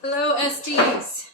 Hello, SDs.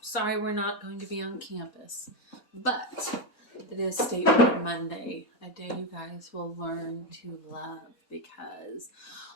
Sorry we're not going to be on campus, but it is State Board Monday, a day you guys will learn to love because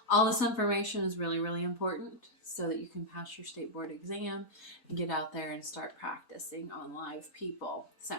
all this information is really, really important so that you can pass your State Board exam and get out there and start practicing on live people. So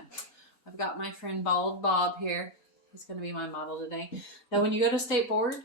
I've got my friend Bald Bob here. He's going to be my model today. Now, when you go to State Board,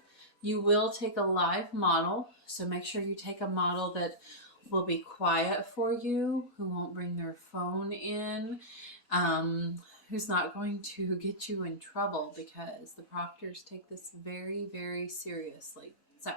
you will take a live model, so make sure you take a model that will be quiet for you, who won't bring their phone in, who's not going to get you in trouble because the proctors take this very, very seriously. So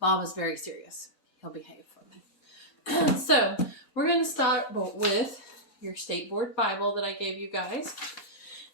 Bob is very serious. He'll behave for me. So we're going to start with your State Board Bible that I gave you guys.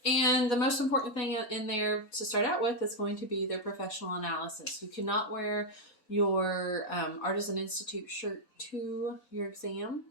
And the most important thing in there to start out with is going to be their professional analysis. You cannot wear your Artisan Institute shirt to your exam,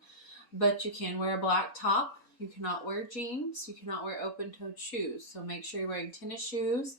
but you can wear a black top. You cannot wear jeans. You cannot wear open-toed shoes. So make sure you're wearing tennis shoes,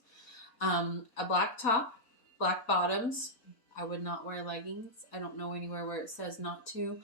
a black top, black bottoms. I would not wear leggings. I don't know anywhere where it says not to,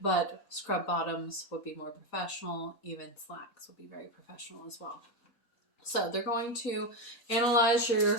but scrub bottoms would be more professional. Even slacks would be very professional as well. So they're going to analyze your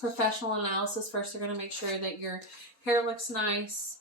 professional analysis. First, they're going to make sure that your hair looks nice,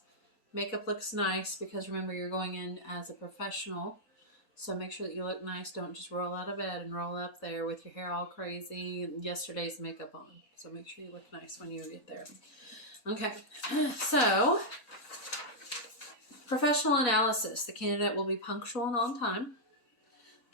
makeup looks nice, because remember, you're going in as a professional. So make sure that you look nice. Don't just roll out of bed and roll up there with your hair all crazy, yesterday's makeup on. So make sure you look nice when you get there. Okay, so professional analysis. The candidate will be punctual and on time.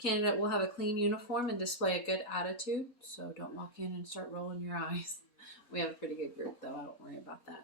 Candidate will have a clean uniform and display a good attitude, so don't walk in and start rolling your eyes. We have a pretty good group, though. I don't worry about that.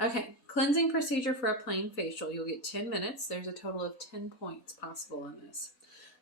Okay, cleansing procedure for a plain facial. You'll get 10 minutes. There's a total of 10 points possible in this.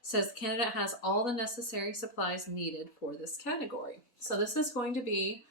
It says the candidate has all the necessary supplies needed for this category. So this is going to be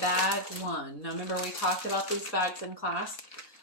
bag 1. Now remember, we talked about these bags in class.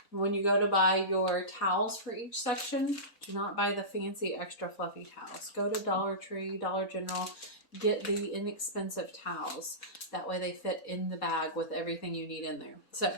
When you go to buy your towels for each section, do not buy the fancy extra fluffy towels. Go to Dollar Tree, Dollar General, get the inexpensive towels. That way they fit in the bag with everything you need in there. So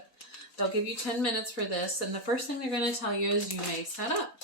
they'll give you 10 minutes for this, and the first thing they're going to tell you is you may set up.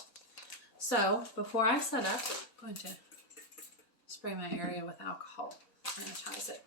So before I set up, I'm going to spray my area with alcohol, sanitize it.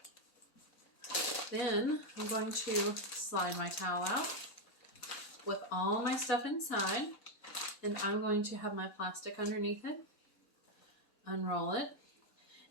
Then I'm going to slide my towel out with all my stuff inside, and I'm going to have my plastic underneath it, unroll it,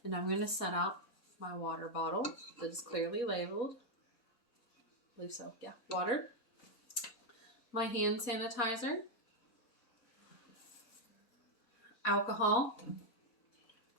and I'm going to set out my water bottle that is clearly labeled. I believe so, yeah, water, my hand sanitizer, alcohol,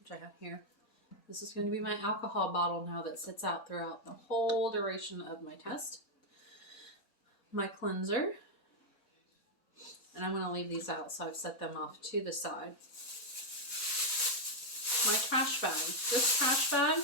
which I have here. This is going to be my alcohol bottle now that sits out throughout the whole duration of my test. My cleanser. And I'm going to leave these out, so I've set them off to the side. My trash bag. This trash bag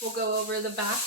will go over the back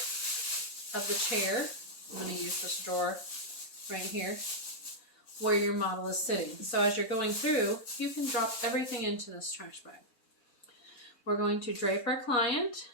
of the chair. I'm going to use this drawer right here where your model is sitting. So as you're going through, you can drop everything into this trash bag. We're going to drape our client.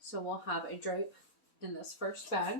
So we'll have a drape in this first bag.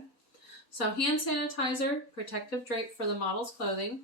So hand sanitizer, protective drape for the model's clothing,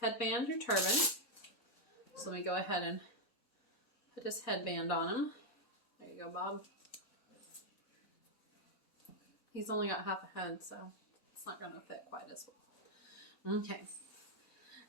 headband or turban. So let me go ahead and put this headband on him. There you go, Bob. He's only got half a head, so it's not going to fit quite as well. Okay.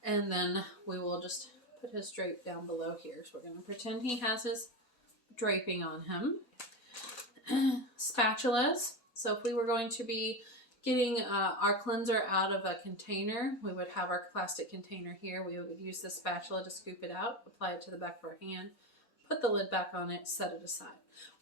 And then we will just put his drape down below here. So we're going to pretend he has his draping on him. Spatulas. So if we were going to be getting our cleanser out of a container, we would have our plastic container here. We would use the spatula to scoop it out, apply it to the back of our hand, put the lid back on it, set it aside.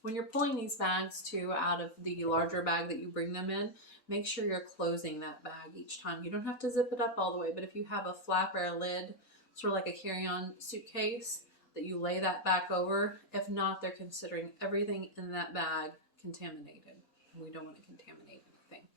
When you're pulling these bags too out of the larger bag that you bring them in, make sure you're closing that bag each time. You don't have to zip it up all the way, but if you have a flap or a lid, sort of like a carry-on suitcase, that you lay that back over. If not, they're considering everything in that bag contaminated. We don't want to contaminate anything.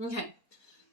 Okay,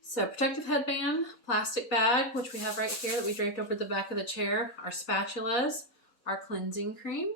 so protective headband, plastic bag, which we have right here that we draped over the back of the chair, our spatulas, our cleansing cream,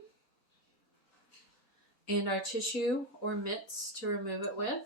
and our tissue or mitts to remove it with.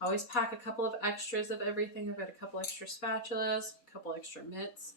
I always pack a couple of extras of everything. I've got a couple extra spatulas, a couple extra mitts.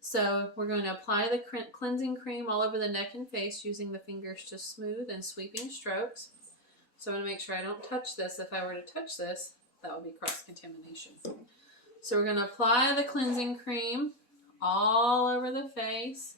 So we're going to apply the cleansing cream all over the neck and face using the fingers to smooth and sweeping strokes. So I'm going to make sure I don't touch this. If I were to touch this, that would be cross-contamination. So we're going to apply the cleansing cream all over the face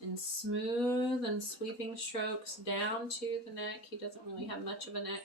in smooth and sweeping strokes down to the neck. He doesn't really have much of a neck.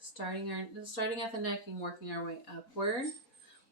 Starting at the neck and working our way upward.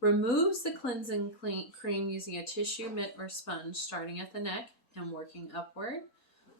Removes the cleansing cream using a tissue, mitt, or sponge, starting at the neck and working upward.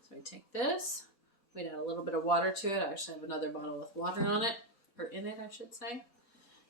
So we take this, we'd add a little bit of water to it. I actually have another bottle with water on it, or in it, I should say.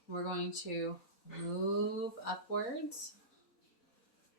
We're going to move upwards.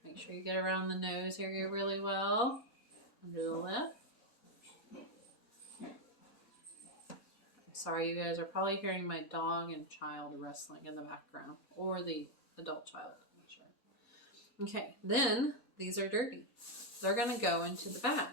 Make sure you get around the nose area really well, under the lip. Sorry, you guys are probably hearing my dog and child wrestling in the background, or the adult child, I'm not sure. Okay, then these are dirty. They're going to go into the bag.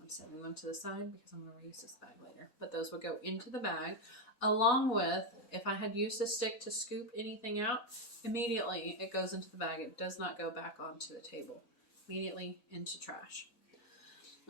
I'm setting them to the side because I'm going to reuse this bag later. But those will go into the bag, along with, if I had used a stick to scoop anything out, immediately it goes into the bag. It does not go back onto the table. Immediately into trash.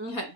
Okay.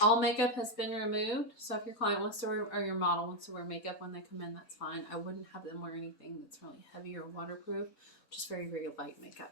All makeup has been removed, so if your client wants to wear, or your model wants to wear makeup when they come in, that's fine. I wouldn't have them wear anything that's really heavy or waterproof, just very, very light makeup.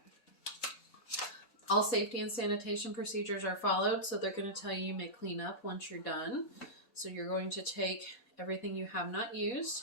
All safety and sanitation procedures are followed, so they're going to tell you you may clean up once you're done. So you're going to take everything you have not used,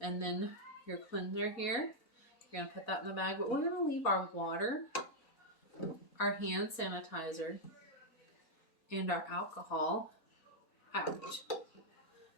and then your cleanser here. You're going to put that in the bag, but we're going to leave our water, our hand sanitizer, and our alcohol out.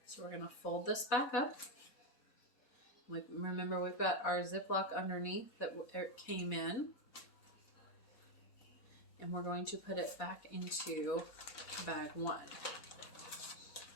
So we're going to fold this back up. Remember, we've got our Ziploc underneath that came in. And we're going to put it back into bag 1.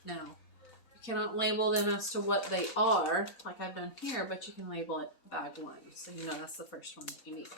Now, you cannot label them as to what they are, like I've done here, but you can label it bag 1. So you know that's the first one that you need.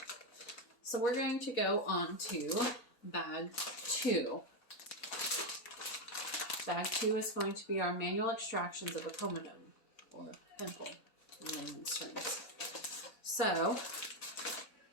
So we're going to go on to bag 2. Bag 2 is going to be our manual extractions of a comedone, or pimple, in layman's terms. So,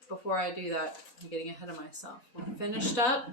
before I do that, I'm getting ahead of myself. We're finished up.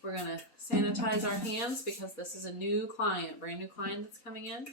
We're going to sanitize our hands because this is a new client, brand new client that's coming in.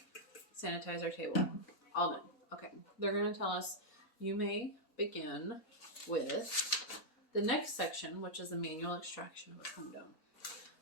Sanitize our table. All done. Okay, they're going to tell us you may begin with the next section, which is the manual extraction of a comedone.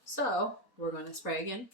So, we're going to spray again.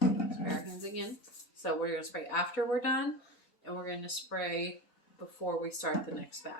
Spray our hands again. So we're going to spray after we're done, and we're going to spray before we start the next bag.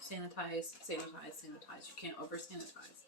Sanitize, sanitize, sanitize. You can't over sanitize.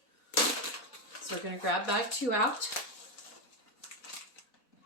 So we're going to grab bag 2 out.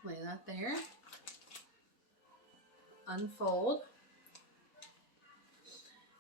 Lay that there. Unfold.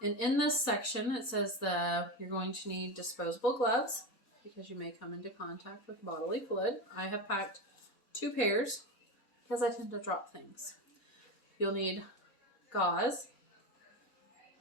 And in this section, it says you're going to need disposable gloves because you may come into contact with bodily fluid. I have packed 2 pairs because I tend to drop things. You'll need gauze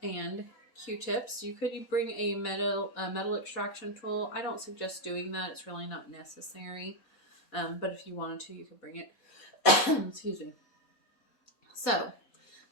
and Q-tips. You could bring a metal extraction tool. I don't suggest doing that. It's really not necessary. But if you wanted to, you could bring it. Excuse me. So, it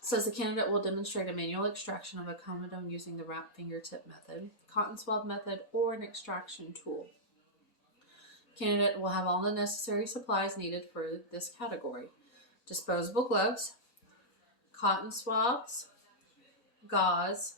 says the candidate will demonstrate a manual extraction of a comedone using the wrap fingertip method, cotton swab method, or an extraction tool. Candidate will have all the necessary supplies needed for this category. Disposable gloves, cotton swabs, gauze,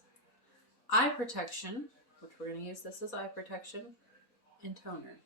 eye protection, which we're going to use this as eye protection, and toner.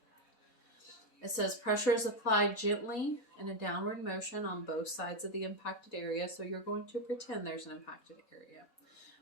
It says pressure is applied gently in a downward motion on both sides of the impacted area, so you're going to pretend there's an impacted area.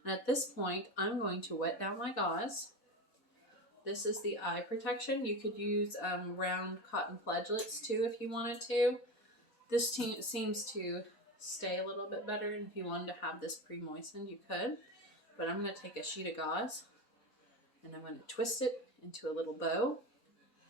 And at this point, I'm going to wet down my gauze. This is the eye protection. You could use round cotton flageolets too if you wanted to. This seems to stay a little bit better, and if you wanted to have this pre-moistened, you could. But I'm going to take a sheet of gauze, and I'm going to twist it into a little bow,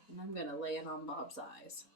and I'm going to lay it on Bob's eyes.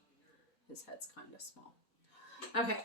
His head's kind of small. Okay.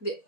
The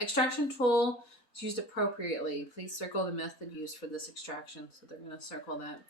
extraction tool is used appropriately. Please circle the method used for this extraction. So they're going to circle that.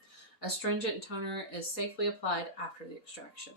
Astringent toner is safely applied after the extraction.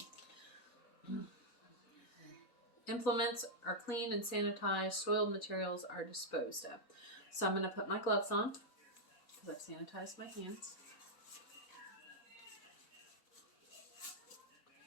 implements are clean and sanitized. Soiled materials are disposed of. So I'm going to put my gloves on because I've sanitized my hands.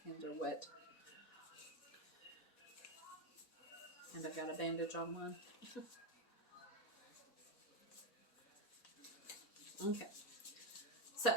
Hands are wet. And I've got a bandage on one. Okay. So,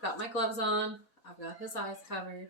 got my gloves on. I've got his eyes covered.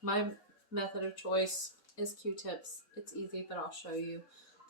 My method of choice is Q-tips. It's easy, but I'll show you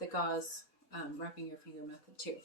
the gauze wrapping your finger method too.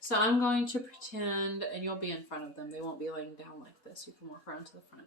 So I'm going to pretend, and you'll be in front of them. They won't be laying down like this. You can walk around to the front.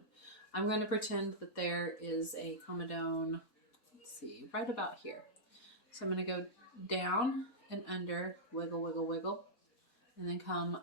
I'm going to pretend that there is a comedone, let's see, right about here. So I'm going to go down and under, wiggle, wiggle, wiggle, and then come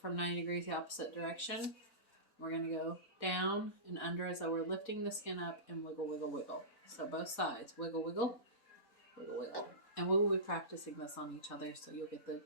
from 90 degrees the opposite direction. We're going to go down and under as though we're lifting the skin up and wiggle, wiggle, wiggle. So both sides, wiggle, wiggle, wiggle, wiggle. And we will be practicing this on each other so you'll get the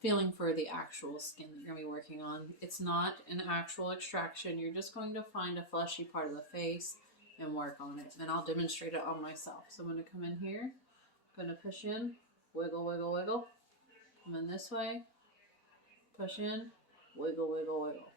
feeling for the actual skin that you're going to be working on. It's not an actual extraction. You're just going to find a fleshy part of the face and work on it. And I'll demonstrate it on myself. So I'm going to come in here, I'm going to push in, wiggle, wiggle, wiggle. Come in this way, push in, wiggle, wiggle, wiggle.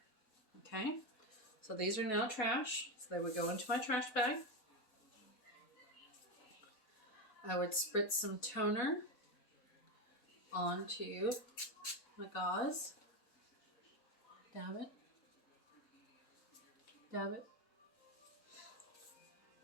Okay? So these are now trash. So they would go into my trash bag. I would spritz some toner onto my gauze. Dab it. Dab it.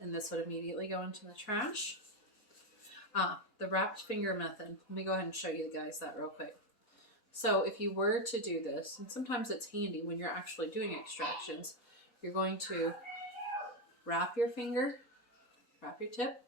And this would immediately go into the trash. The wrapped finger method. Let me go ahead and show you guys that real quick. So if you were to do this, and sometimes it's handy when you're actually doing extractions, you're going to wrap your finger, wrap your tip,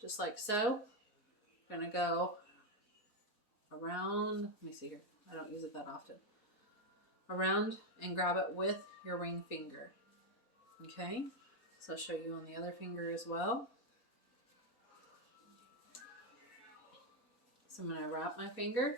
just like so. You're going to go around, let me see here, I don't use it that often. Around and grab it with your ring finger. Okay, so I'll show you on the other finger as well. So I'm going to wrap my finger.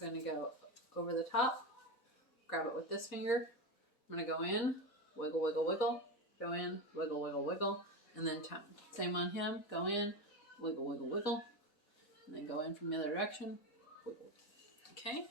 I'm going to go over the top, grab it with this finger. I'm going to go in, wiggle, wiggle, wiggle, go in, wiggle, wiggle, wiggle, and then tone. Same on him, go in, wiggle, wiggle, wiggle, and then go in from the other direction, wiggle. Okay?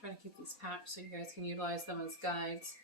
Trying to keep these packed so you guys can utilize them as guides.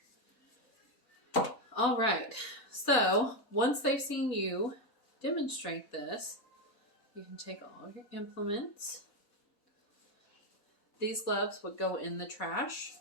All right, so once they've seen you demonstrate this, you can take all of your implements. These gloves would go in the trash.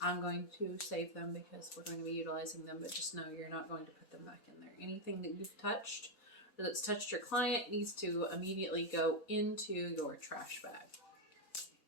I'm going to save them because we're going to be utilizing them, but just know you're not going to put them back in there. Anything that you've touched or that's touched your client needs to immediately go into your trash bag.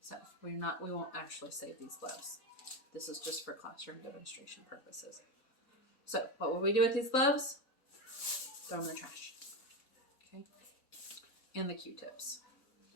So we won't actually save these gloves. This is just for classroom demonstration purposes. So what will we do with these gloves? Throw them in the trash. Okay. And the Q-tips.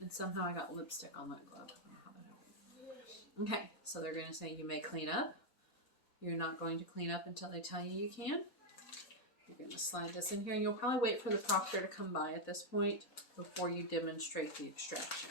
And somehow I got lipstick on that glove. I don't know how that happened. Okay, so they're going to say you may clean up. You're not going to clean up until they tell you you can. You're going to slide this in here, and you'll probably wait for the proctor to come by at this point before you demonstrate the extraction.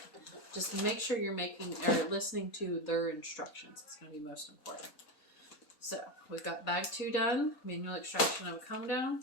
Just make sure you're listening to their instructions. It's going to be most important. So we've got bag 2 done, manual extraction of a comedone.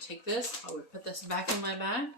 Take this, I would put this back in my bag.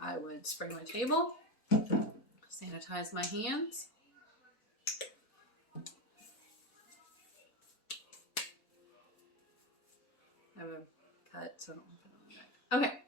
I would spray my table, sanitize my hands. I have a cut, so I don't want to put it on the back. Okay,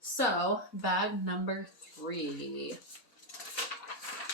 so bag number 3.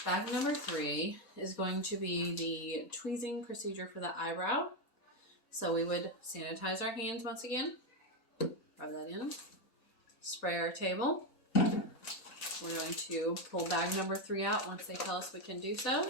Bag number 3 is going to be the tweezing procedure for the eyebrow. So we would sanitize our hands once again, rub that in, spray our table. We're going to pull bag number 3 out once they tell us we can do so.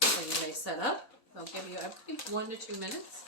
So you may set up. They'll give you, I think, 1 to 2 minutes.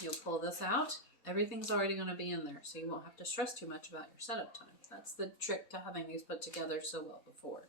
You'll pull this out. Everything's already going to be in there, so you won't have to stress too much about your setup time. That's the trick to having these put together so well before.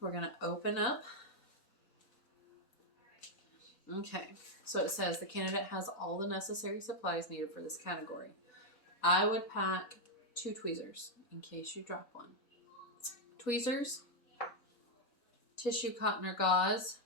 We're going to open up. Okay, so it says the candidate has all the necessary supplies needed for this category. I would pack 2 tweezers in case you drop one. Tweezers, tissue, cotton, or gauze.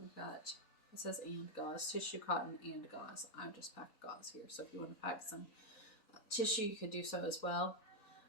We've got It says and gauze, tissue, cotton, and gauze. I just packed gauze here, so if you want to pack some tissue, you could do so as well.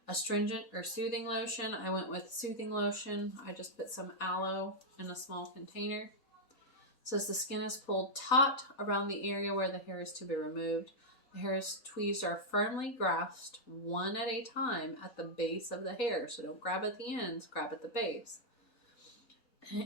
Astringent or soothing lotion. I went with soothing lotion. I just put some aloe in a small container. It says the skin is pulled taut around the area where the hair is to be removed. The hair's tweezers are firmly grasped one at a time at the base of the hair. So don't grab at the ends, grab at the base.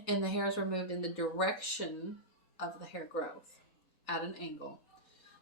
And the hair is removed in the direction of the hair growth at an angle.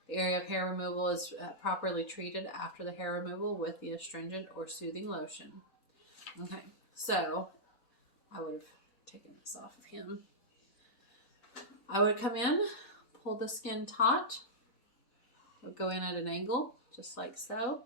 The area of hair removal is properly treated after the hair removal with the astringent or soothing lotion. Okay, so I would have taken this off of him. I would come in, pull the skin taut, would go in at an angle, just like so.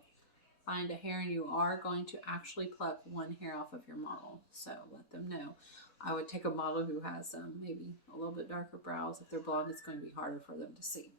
Find a hair, and you are going to actually pluck one hair off of your model. So let them know. I would take a model who has maybe a little bit darker brows. If they're blonde, it's going to be harder for them to see.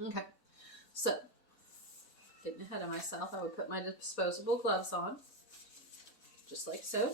Okay, so getting ahead of myself, I would put my disposable gloves on, just like so.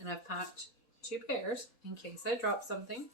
And I've packed 2 pairs in case I drop something.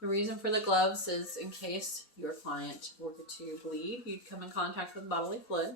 The reason for the gloves is in case your client were to bleed, you'd come in contact with bodily fluid.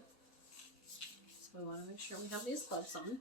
So we want to make sure we have these gloves on.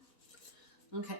Okay,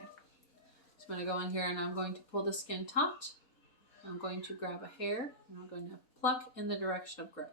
so I'm going to go in here and I'm going to pull the skin taut. I'm going to grab a hair and I'm going to pluck in the direction of growth.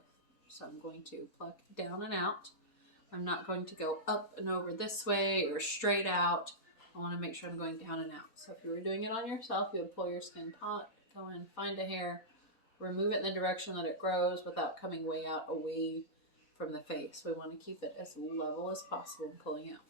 So I'm going to pluck down and out. I'm not going to go up and over this way or straight out. I want to make sure I'm going down and out. So if you were doing it on yourself, you would pull your skin taut, go in, find a hair, remove it in the direction that it grows without coming way out away from the face. We want to keep it as level as possible in pulling out.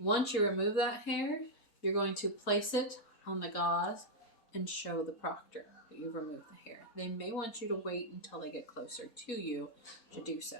Once you remove that hair, you're going to place it on the gauze and show the proctor that you've removed the hair. They may want you to wait until they get closer to you to do so.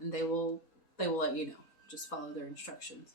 And they will let you know. Just follow their instructions.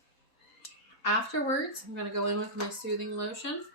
Afterwards, I'm going to go in with my soothing lotion.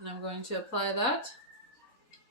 And I'm going to apply that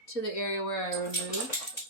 to the area where I removed.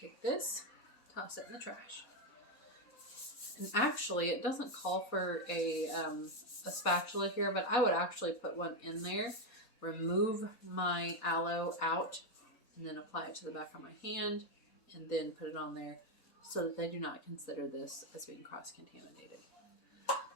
Take this, toss it in the trash. And actually, it doesn't call for a spatula here, but I would actually put one in there, remove my aloe out, and then apply it to the back of my hand, and then put it on there so that they do not consider this as being cross-contaminated.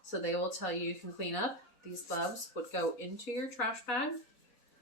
So they will tell you can clean up. These gloves would go into your trash bag.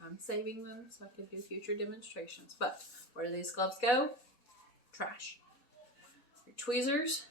I'm saving them so I can do future demonstrations. But where do these gloves go? Trash. Your tweezers,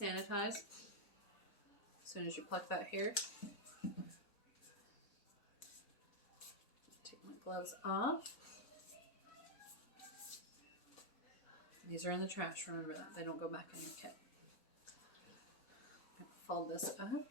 sanitize. As soon as you pluck that hair, take my gloves off. These are in the trash, remember that. They don't go back in your kit. I'm going to fold this up.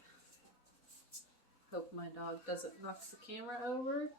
Hope my dog doesn't knock the camera over.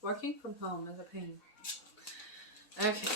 Working from home is a pain. Okay.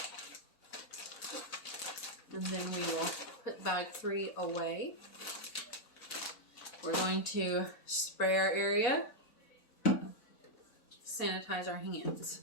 And then we will put bag 3 away. We're going to spray our area, sanitize our hands.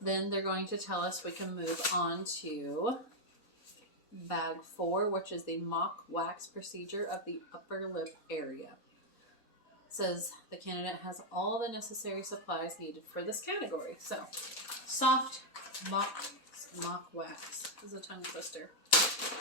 Then they're going to tell us we can move on to bag 4, which is the mock wax procedure of the upper lip area. It says the candidate has all the necessary supplies needed for this category. So, soft mock wax. This is a tongue twister.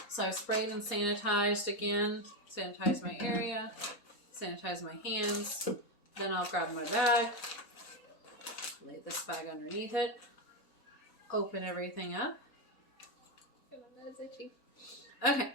So I sprayed and sanitized again. Sanitize my area. Sanitize my hands. Then I'll grab my bag. Lay this bag underneath it. Open everything up. Okay.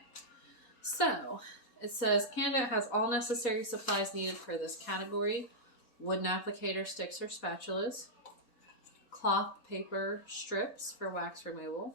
So, it says candidate has all necessary supplies needed for this category. Wooden applicator sticks or spatulas. Cloth paper strips for wax removal.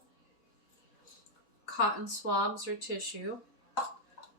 Cotton swabs or tissue.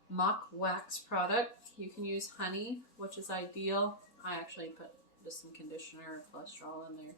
Mock wax product. You can use honey, which is ideal. I actually put just some conditioner or cholesterol in there.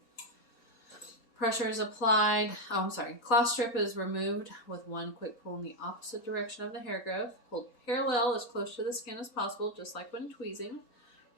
Pressure is applied. Oh, I'm sorry. Cloth strip is removed with one quick pull in the opposite direction of the hair growth. Pulled parallel as close to the skin as possible, just like when tweezing.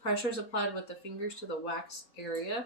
Pressure is applied with the fingers to the wax area.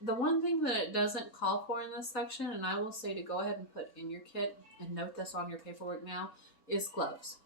The one thing that it doesn't call for in this section, and I will say to go ahead and put in your kit, and note this on your paperwork now, is gloves.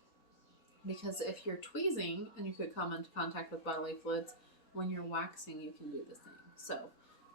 because if you're tweezing and you could come into contact with bodily fluids, when you're waxing, you can do the same. So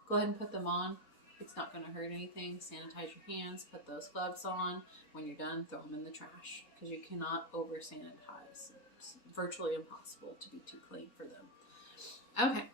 go ahead and put them on. It's not going to hurt anything. Sanitize your hands. Put those gloves on. When you're done, throw them in the trash because you cannot over sanitize. It's virtually impossible to be too clean for them. Okay.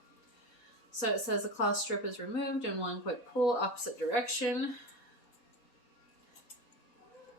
So it says the cloth strip is removed in one quick pull, opposite direction.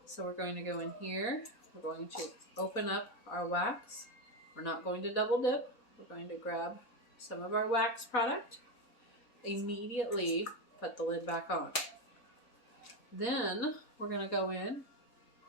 So we're going to go in here. We're going to open up our wax. We're not going to double dip. We're going to grab some of our wax product. Immediately put the lid back on. Then we're going to go in.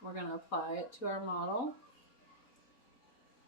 We're going to apply it to our model.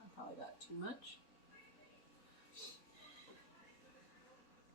I probably got too much.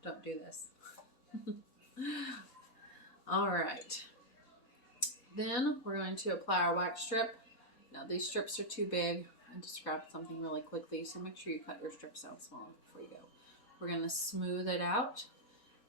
Don't do this. All right. Then we're going to apply our wax strip. Now these strips are too big. I just grabbed something really quickly, so make sure you cut your strips down small before you go. We're going to smooth it out,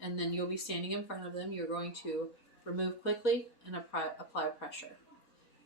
and then you'll be standing in front of them. You're going to remove quickly and apply pressure.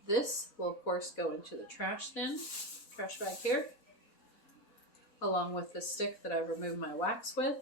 This will of course go into the trash bag here, along with the stick that I removed my wax with.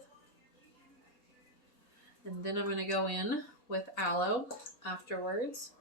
And then I'm going to go in with aloe afterwards.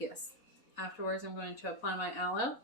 Yes. Afterwards, I'm going to apply my aloe.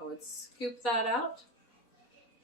I would scoop that out,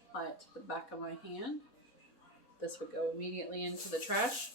apply it to the back of my hand. This would go immediately into the trash.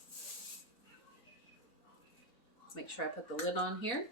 Make sure I put the lid on here.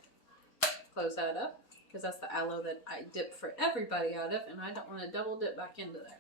Close that up, because that's the aloe that I dip for everybody out of, and I don't want to double dip back into there.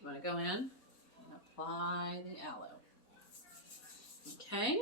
So I'm going to go in and apply the aloe. Okay.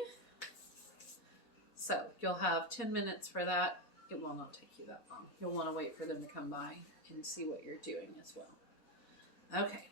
So you'll have 10 minutes for that. It will not take you that long. You'll want to wait for them to come by and see what you're doing as well. Okay.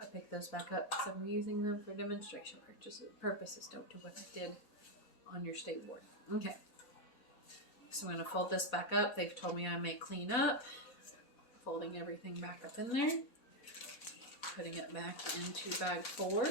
I picked those back up because I'm using them for demonstration purposes. Don't do what I did on your state board. Okay. So I'm going to fold this back up. They've told me I may clean up. Folding everything back up in there. Putting it back into bag 4.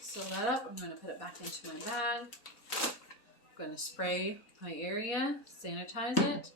Seal that up. I'm going to put it back into my bag. I'm going to spray my area, sanitize it.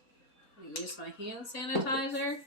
I'm going to use my hand sanitizer.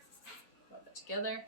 Rub it together.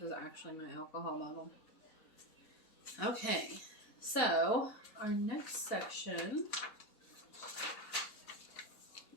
This is actually my alcohol bottle. Okay, so our next section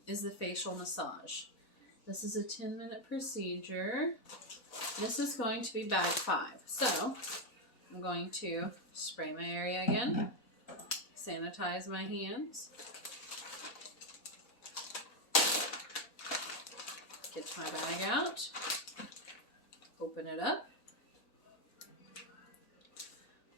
is the facial massage. This is a 10-minute procedure. This is going to be bag 5. So I'm going to spray my area again, sanitize my hands, get my bag out, open it up.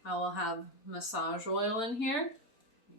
I will have massage oil in here.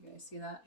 You guys see that?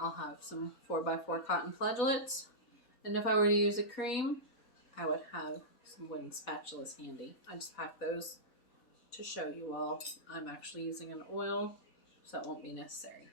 I'll have some 4x4 cotton flagellates. And if I were to use a cream, I would have some wooden spatulas handy. I just packed those to show you all. I'm actually using an oil, so it won't be necessary.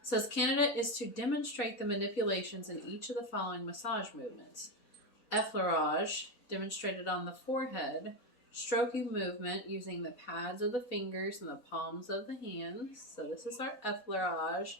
It says candidate is to demonstrate the manipulations in each of the following massage movements. Effleurage, demonstrated on the forehead. Stroking movement using the pads of the fingers and the palms of the hands. So this is our effleurage.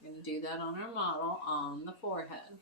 We're going to do that on our model on the forehead.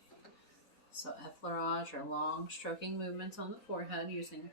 So effleurage are long stroking movements on the forehead using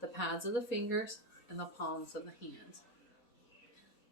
the pads of the fingers and the palms of the hands.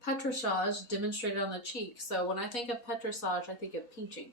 Petrissage, demonstrated on the cheek. So when I think of petrissage, I think of pinching.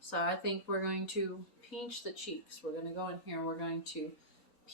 So I think we're going to pinch the cheeks. We're going to go in here and we're going to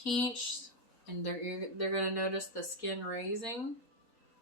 pinch, and they're going to notice the skin raising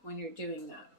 when you're doing that.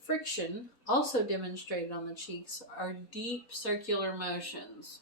Friction, also demonstrated on the cheeks, are deep circular motions.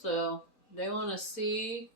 So they want to see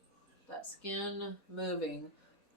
that skin moving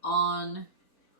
on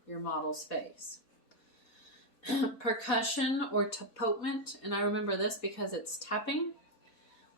your model's face. Percussion or tapotement, and I remember this because it's tapping.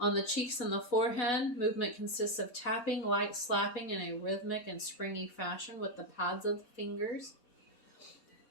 On the cheeks and the forehead, movement consists of tapping, light slapping in a rhythmic and springy fashion with the pads of the fingers.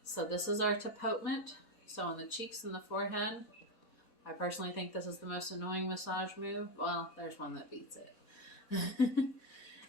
So this is our tapotement. So on the cheeks and the forehead, I personally think this is the most annoying massage move. Well, there's one that beats it.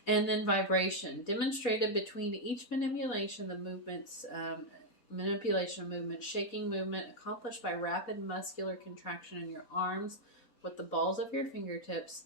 And then vibration. Demonstrated between each manipulation, the movements manipulation movement, shaking movement accomplished by rapid muscular contraction in your arms with the balls of your fingertips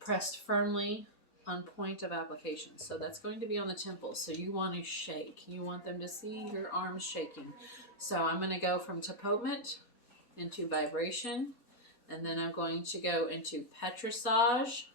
pressed firmly on point of application. So that's going to be on the temples. So you want to shake. You want them to see your arms shaking. So I'm going to go from tapotement into vibration, and then I'm going to go into petrissage,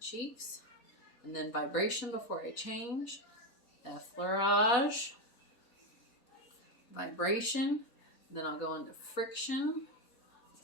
cheeks, and then vibration before I change, effleurage, vibration, then I'll go into friction,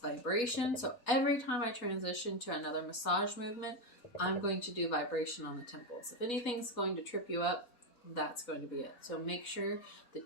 vibration. So every time I transition to another massage movement, I'm going to do vibration on the temples. If anything's going to trip you up, that's going to be it. So make sure that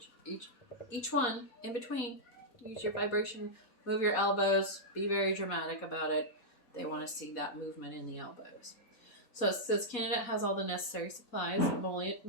each one in between, use your vibration, move your elbows, be very dramatic about it. They want to see that movement in the elbows. So it says candidate has all the necessary supplies: emollient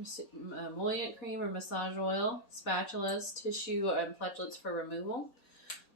cream or massage oil, spatulas, tissue, and pledgelets for removal.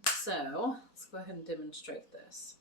So let's go ahead and demonstrate this.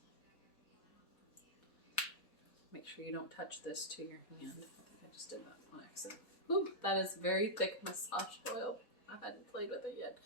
Make sure you don't touch this to your hand. I think I just did that on accident. Ooh, that is very thick massage oil. I hadn't played with it yet.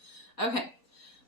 Okay,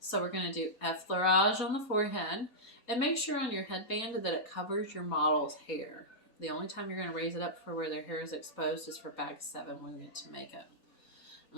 so we're going to do effleurage on the forehead. And make sure on your headband that it covers your model's hair. The only time you're going to raise it up for where their hair is exposed is for bag 7 when we get to makeup.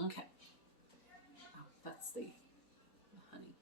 Okay. Oh, that's the honey.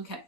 Okay.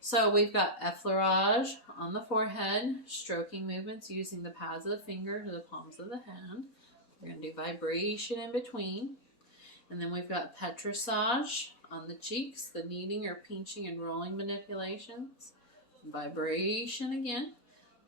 So we've got effleurage on the forehead, stroking movements using the pads of the finger to the palms of the hand. We're going to do vibration in between. And then we've got petrissage on the cheeks, the kneading or pinching and rolling manipulations. Vibration again.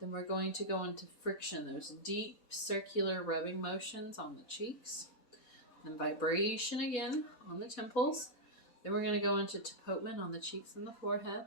Then we're going to go into friction, those deep circular rubbing motions on the cheeks. And vibration again on the temples. Then we're going to go into tapotement on the cheeks and the forehead.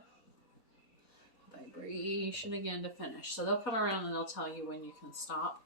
Vibration again to finish. So they'll come around and they'll tell you when you can stop.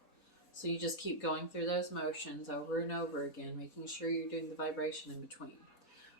So you just keep going through those motions over and over again, making sure you're doing the vibration in between.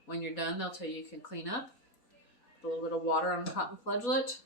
When you're done, they'll tell you can clean up. Put a little bit of water on a cotton pledgelet.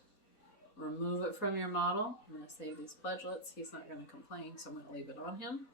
Remove it from your model. I'm going to save these pledgelets. He's not going to complain, so I'm going to leave it on him.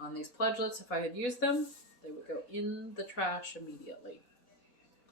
On these pledgelets, if I had used them, they would go in the trash immediately.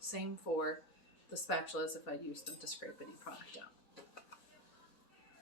Same for the spatulas if I used them to scrape any product out.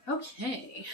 Okay.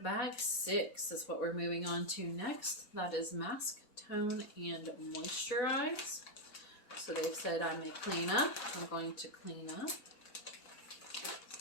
Bag 6 is what we're moving on to next. That is mask, tone, and moisturize. So they've said I may clean up. I'm going to clean up.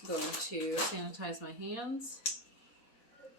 I'm going to sanitize my hands.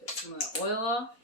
Get some of that oil off.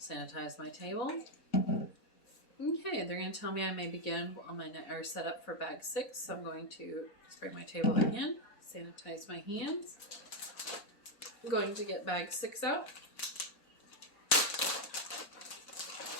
Sanitize my table. Okay, they're going to tell me I may begin on my or set up for bag 6. So I'm going to spray my table again. Sanitize my hands. I'm going to get bag 6 out.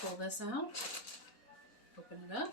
Pull this out. Open it up.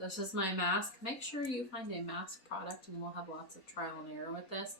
This is my mask. Make sure you find a mask product, and we'll have lots of trial and error with this,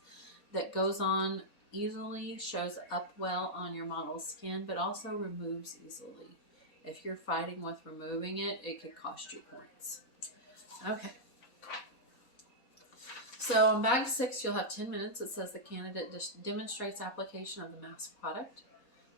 that goes on easily, shows up well on your model's skin, but also removes easily. If you're fighting with removing it, it could cost you points. Okay. So on bag 6, you'll have 10 minutes. It says the candidate demonstrates application of the mask product.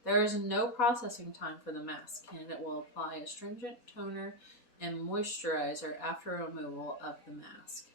There is no processing time for the mask. Candidate will apply astringent, toner, and moisturizer after removal of the mask.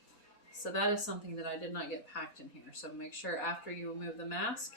So that is something that I did not get packed in here. So make sure after you remove the mask,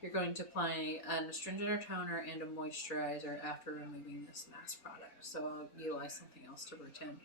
you're going to apply an astringent or toner and a moisturizer after removing this mask product. So I'll utilize something else to pretend.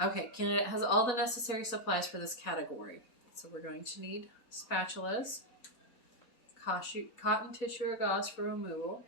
Okay, candidate has all the necessary supplies for this category. So we're going to need spatulas, cotton tissue or gauze for removal,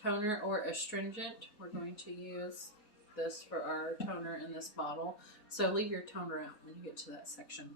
toner or astringent. We're going to use this for our toner in this bottle. So leave your toner out when you get to that section.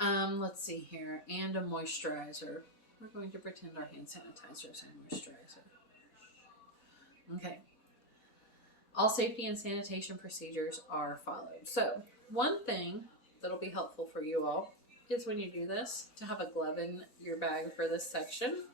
Let's see here. And a moisturizer. We're going to pretend our hand sanitizer is a moisturizer. Okay. All safety and sanitation procedures are followed. So one thing that'll be helpful for you all is when you do this, to have a glove in your bag for this section.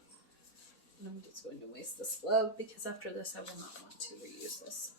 And I'm just going to waste this glove because after this I will not want to reuse this.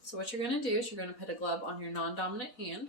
So what you're going to do is you're going to put a glove on your non-dominant hand.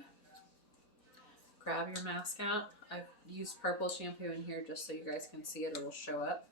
Grab your mask out. I've used purple shampoo in here just so you guys can see it. It will show up.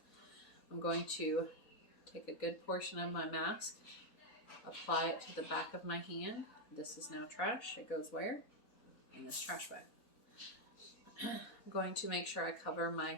I'm going to take a good portion of my mask, apply it to the back of my hand. This is now trash. It goes where? In this trash bag. I'm going to make sure I cover my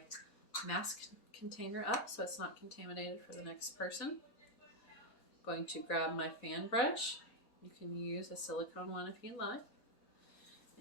mask container up so it's not contaminated for the next person. I'm going to grab my fan brush. You can use a silicone one if you like.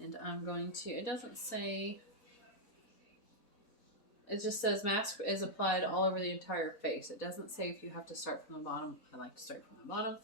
And I'm going to, it doesn't say, it just says mask is applied all over the entire face. It doesn't say if you have to start from the bottom. I like to start from the bottom,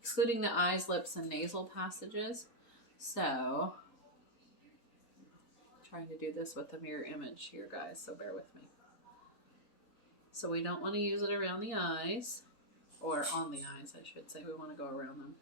excluding the eyes, lips, and nasal passages. So, I'm trying to do this with a mirror image here, guys, so bear with me. So we don't want to use it around the eyes, or on the eyes, I should say. We want to go around them.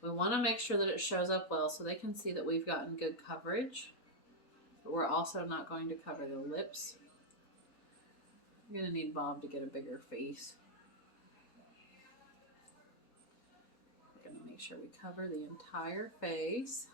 We want to make sure that it shows up well so they can see that we've gotten good coverage. But we're also not going to cover the lips. I'm going to need Bob to get a bigger face. We're going to make sure we cover the entire face,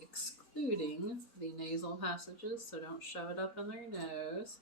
excluding the nasal passages, so don't show it up in their nose,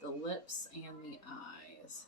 the lips, and the eyes.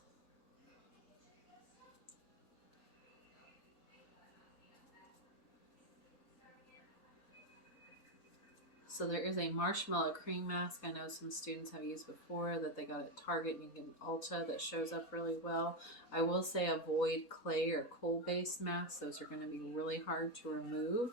So there is a marshmallow cream mask I know some students have used before that they got at Target. You can get an Ulta that shows up really well. I will say avoid clay or coal-based masks. Those are going to be really hard to remove.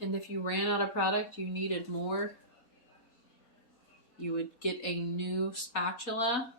And if you ran out of product, you needed more, you would get a new spatula,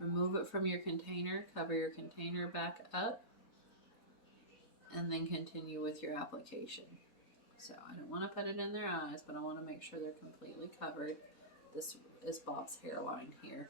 remove it from your container, cover your container back up, and then continue with your application. So I don't want to put it in their eyes, but I want to make sure they're completely covered. This is Bob's hairline here.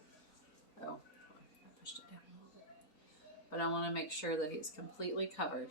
Oh, I pushed it down a little bit. But I want to make sure that he's completely covered.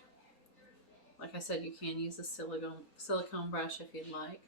Like I said, you can use a silicone brush if you'd like.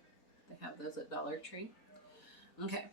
They have those at Dollar Tree. Okay,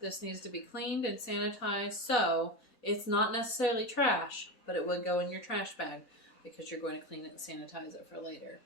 this needs to be cleaned and sanitized, so it's not necessarily trash, but it would go in your trash bag because you're going to clean it and sanitize it for later.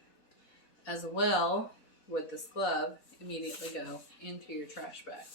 As well, with this glove, immediately go into your trash bag.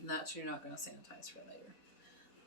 And that's you're not going to sanitize for later.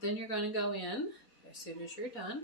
Then you're going to go in, as soon as you're done,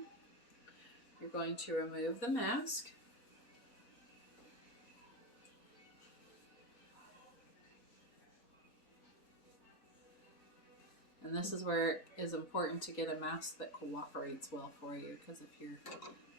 you're going to remove the mask. And this is where it is important to get a mask that cooperates well for you, because if you're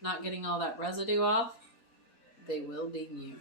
not getting all that residue off, they will ding you.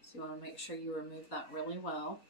So you want to make sure you remove that really well.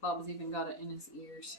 Bob's even got it in his ears.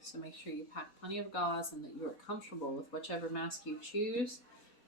So make sure you pack plenty of gauze and that you are comfortable with whichever mask you choose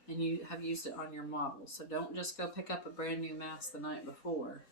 and you have used it on your model. So don't just go pick up a brand new mask the night before.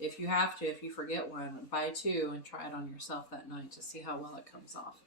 If you have to, if you forget one, buy two and try it on yourself that night to see how well it comes off.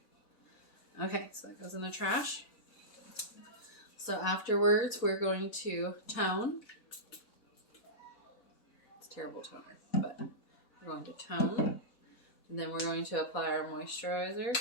Okay, so that goes in the trash. So afterwards, we're going to tone. It's a terrible toner, but we're going to tone. And then we're going to apply our moisturizer.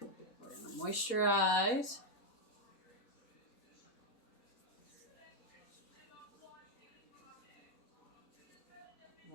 We're going to moisturize.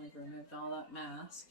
We've removed all that mask.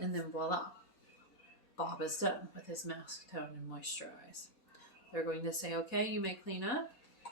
And then voila. Bob is done with his mask, tone, and moisturize. They're going to say, okay, you may clean up.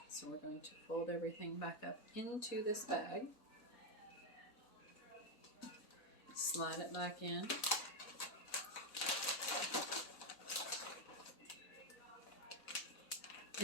So we're going to fold everything back up into this bag. Slide it back in.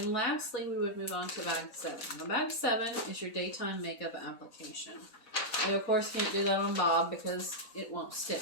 And lastly, we would move on to bag 7. Now, bag 7 is your daytime makeup application. You, of course, can't do that on Bob because it won't stick.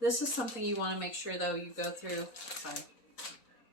This is something you want to make sure, though, you go through. Sorry.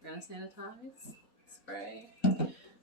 We're going to sanitize. Spray.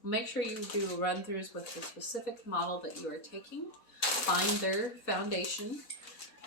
Make sure you do run-throughs with the specific model that you are taking. Find their foundation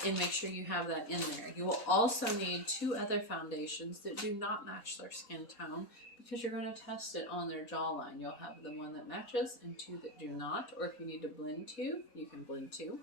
and make sure you have that in there. You will also need 2 other foundations that do not match their skin tone because you're going to test it on their jawline. You'll have the one that matches and two that do not, or if you need to blend two, you can blend two.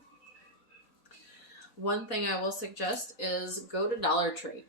One thing I will suggest is go to Dollar Tree.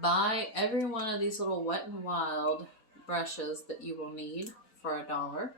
Buy every one of these little Wet n Wild brushes that you will need for $1.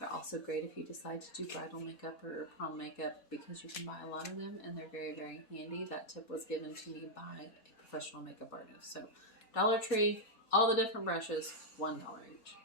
They're also great if you decide to do bridal makeup or prom makeup because you can buy a lot of them and they're very, very handy. That tip was given to me by a professional makeup artist. So Dollar Tree, all the different brushes, $1 each.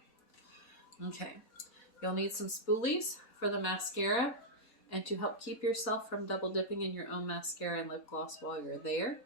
Okay, you'll need some spoolies for the mascara and to help keep yourself from double dipping in your own mascara and lip gloss while you're there.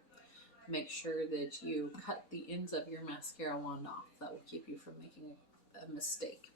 Make sure that you cut the ends of your mascara wand off. That will keep you from making a mistake.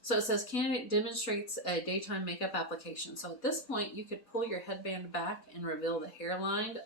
So it says candidate demonstrates a daytime makeup application. So at this point, you could pull your headband back and reveal the hairline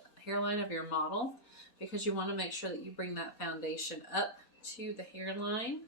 of your model, because you want to make sure that you bring that foundation up to the hairline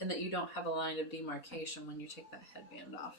and that you don't have a line of demarcation when you take that headband off.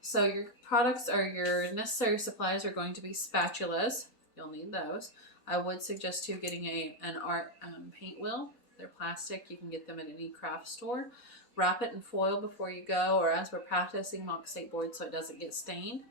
So your products or your necessary supplies are going to be spatulas. You'll need those. I would suggest too getting an art paint wheel. They're plastic. You can get them at any craft store. Wrap it in foil before you go, or as we're practicing, mock state board so it doesn't get stained.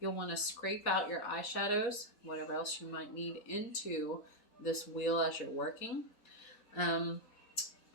You'll want to scrape out your eyeshadows, whatever else you might need, into this wheel as you're working.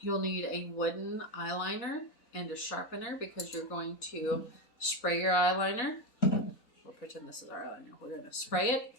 You'll need a wooden eyeliner and a sharpener because you're going to spray your eyeliner. We'll pretend this is our eyeliner. We're going to spray it,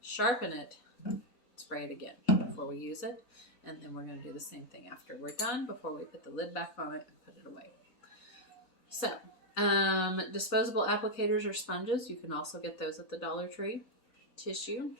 sharpen it, spray it again before we use it. And then we're going to do the same thing after we're done, before we put the lid back on it and put it away. So, disposable applicators or sponges. You can also get those at the Dollar Tree. Tissue,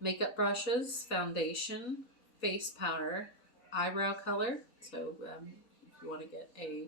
makeup brushes, foundation, face powder, eyebrow color. So, if you want to get a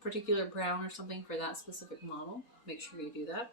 particular brown or something for that specific model, make sure you do that.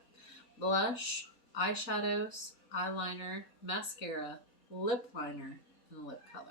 Blush, eyeshadows, eyeliner, mascara, lip liner, and lip color.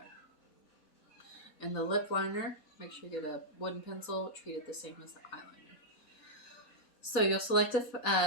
And the lip liner, make sure you get a wooden pencil, treat it the same as the eyeliner. So you'll select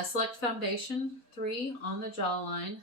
select foundation 3 on the jawline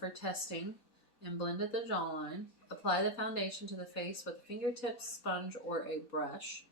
for testing and blend at the jawline. Apply the foundation to the face with fingertips, sponge, or a brush.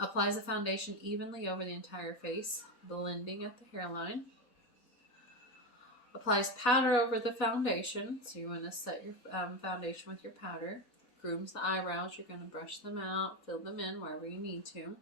Applies the foundation evenly over the entire face, blending at the hairline. Applies powder over the foundation, so you want to set your foundation with your powder. Grooms the eyebrows, you're going to brush them out, fill them in wherever you need to.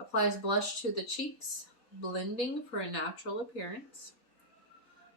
Applies blush to the cheeks, blending for a natural appearance.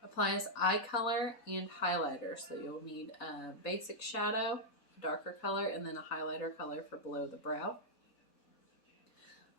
Applies eye color and highlighter, so you'll need a basic shadow, a darker color, and then a highlighter color for below the brow.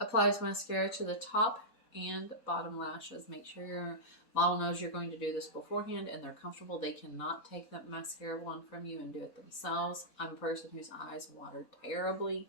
Applies mascara to the top and bottom lashes. Make sure your model knows you're going to do this beforehand and they're comfortable. They cannot take that mascara wand from you and do it themselves. I'm a person whose eyes water terribly,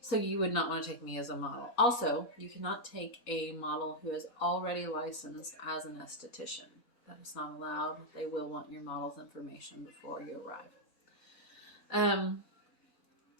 so you would not want to take me as a model. Also, you cannot take a model who is already licensed as an esthetician. That is not allowed. They will want your model's information before you arrive.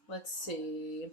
Let's see.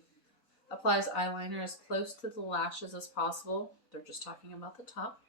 Applies eyeliner as close to the lashes as possible. They're just talking about the top.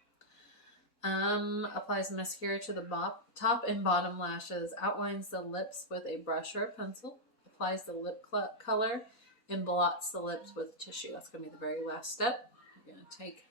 Applies mascara to the top and bottom lashes. Outlines the lips with a brush or a pencil. Applies the lip color and blots the lips with tissue. That's going to be the very last step. You're going to take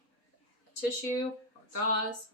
a tissue or gauze,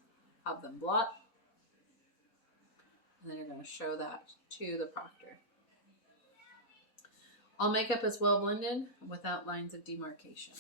have them blot, and then you're going to show that to the proctor. All makeup is well blended without lines of demarcation.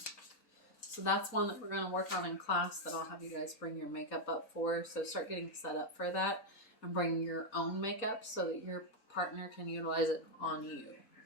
So that's one that we're going to work on in class that I'll have you guys bring your makeup up for. So start getting set up for that and bring your own makeup so that your partner can utilize it on you.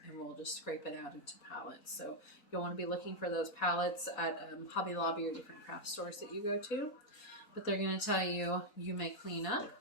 And we'll just scrape it out into palettes. So you'll want to be looking for those palettes at Hobby Lobby or different craft stores that you go to. But they're going to tell you, you may clean up.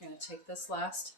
You're going to take this last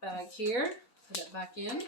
bag here, put it back in.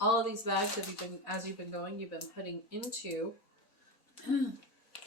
All of these bags that as you've been going, you've been putting into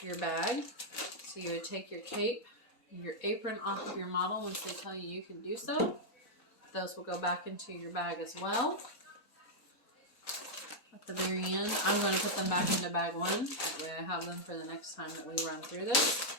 your bag. So you would take your cape, your apron off of your model once they tell you you can do so. Those will go back into your bag as well. At the very end, I'm going to put them back into bag 1. That way I have them for the next time that we run through this.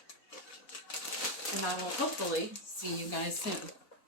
And I will hopefully see you guys soon.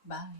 Bye.